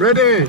Ready!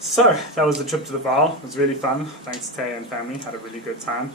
So, that was the trip to the Vaal. It was really fun. Thanks to Tay and family. Had a really good time.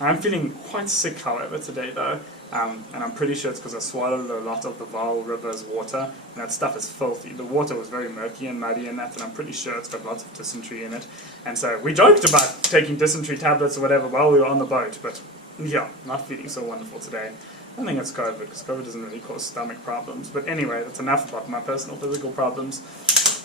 I'm feeling quite sick, however, today though. And I'm pretty sure it's because I swallowed a lot of the Vaal River's water. And that stuff is filthy. The water was very murky and muddy and that. And I'm pretty sure it's got lots of dysentery in it. And so we joked about taking dysentery tablets or whatever while we were on the boat. But yeah, not feeling so wonderful today. I don't think it's COVID, because COVID doesn't really cause stomach problems. But anyway, that's enough about my personal physical problems.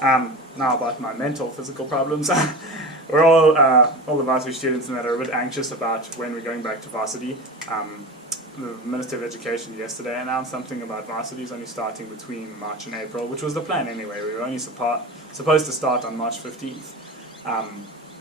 Now about my mental physical problems. We're all the varsity students and that are a bit anxious about when we're going back to varsity. The Minister of Education yesterday announced something about varsities only starting between March and April, which was the plan anyway. We were only supposed to start on March 15th.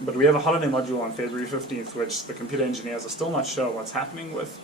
But we have a holiday module on February 15th, which the computer engineers are still not sure what's happening with.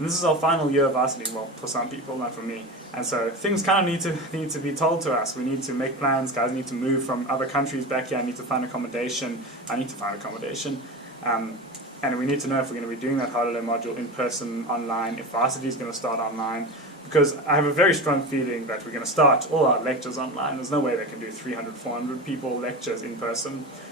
This is our final year of varsity, well, for some people, not for me. And so things kind of need to be told to us. We need to make plans. Guys need to move from other countries back here. I need to find accommodation. I need to find accommodation. And we need to know if we're going to be doing that holiday module in person, online, if varsity is going to start online. Because I have a very strong feeling that we're going to start all our lectures online. There's no way they can do 300, 400 people lectures in person.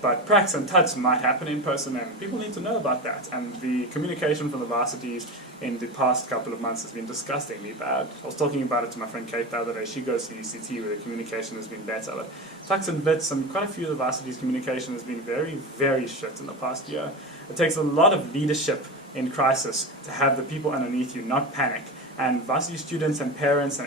But pracs and tuts might happen in person, and people need to know about that. And the communication from the varsities in the past couple of months has been disgustingly bad. I was talking about it to my friend Kate the other day. She goes to UCT where the communication has been better. But Tuks and Bits and quite a few of the varsities' communication has been very, very shit in the past year. It takes a lot of leadership in crisis to have the people underneath you not panic. And varsity students and parents and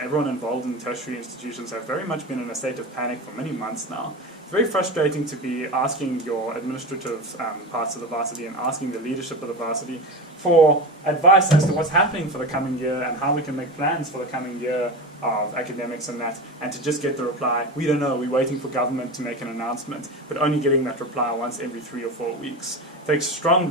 everyone involved in tertiary institutions have very much been in a state of panic for many months now. It's very frustrating to be asking your administrative parts of the varsity and asking the leadership of the varsity for advice as to what's happening for the coming year and how we can make plans for the coming year of academics and that, and to just get the reply, we don't know, we're waiting for government to make an announcement, but only getting that reply once every 3 or 4 weeks. It takes strong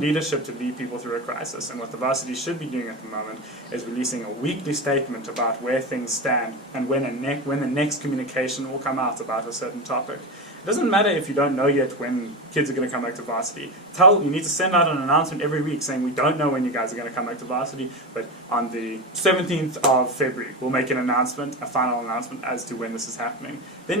leadership to lead people through a crisis, and what the varsity should be doing at the moment is releasing a weekly statement about where things stand and when the next communication will come out about a certain topic. It doesn't matter if you don't know yet when kids are going to come back to varsity. You need to send out an announcement every week saying we don't know when you guys are going to come back to varsity, but on the 17th of February we'll make an announcement, a final announcement as to when this is happening. Then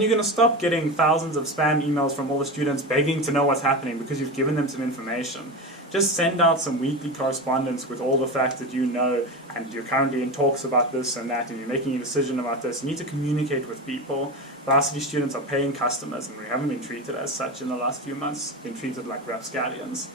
you're going to stop getting thousands of spam emails from all the students begging to know what's happening because you've given them some information. Just send out some weekly correspondence with all the facts that you know, and you're currently in talks about this and that, and you're making a decision about this. You need to communicate with people. Varsity students are paying customers, and we haven't been treated as such in the last few months. Been treated like rapscallions.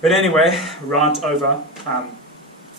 But anyway, rant over.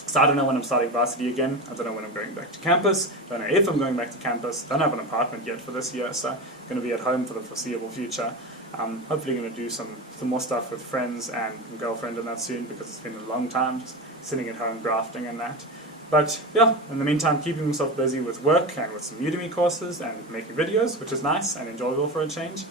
So I don't know when I'm starting varsity again. I don't know when I'm going back to campus. Don't know if I'm going back to campus. Don't have an apartment yet for this year, so I'm going to be at home for the foreseeable future. Hopefully going to do some more stuff with friends and girlfriend and that soon, because it's been a long time just sitting at home grafting and that. But yeah, in the meantime, keeping myself busy with work and with some Udemy courses and making videos, which is nice and enjoyable for a change.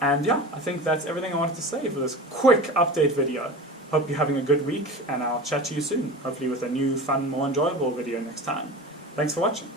And yeah, I think that's everything I wanted to say for this quick update video. Hope you're having a good week, and I'll chat to you soon, hopefully with a new, fun, more enjoyable video next time. Thanks for watching.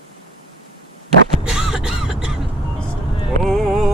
Oh.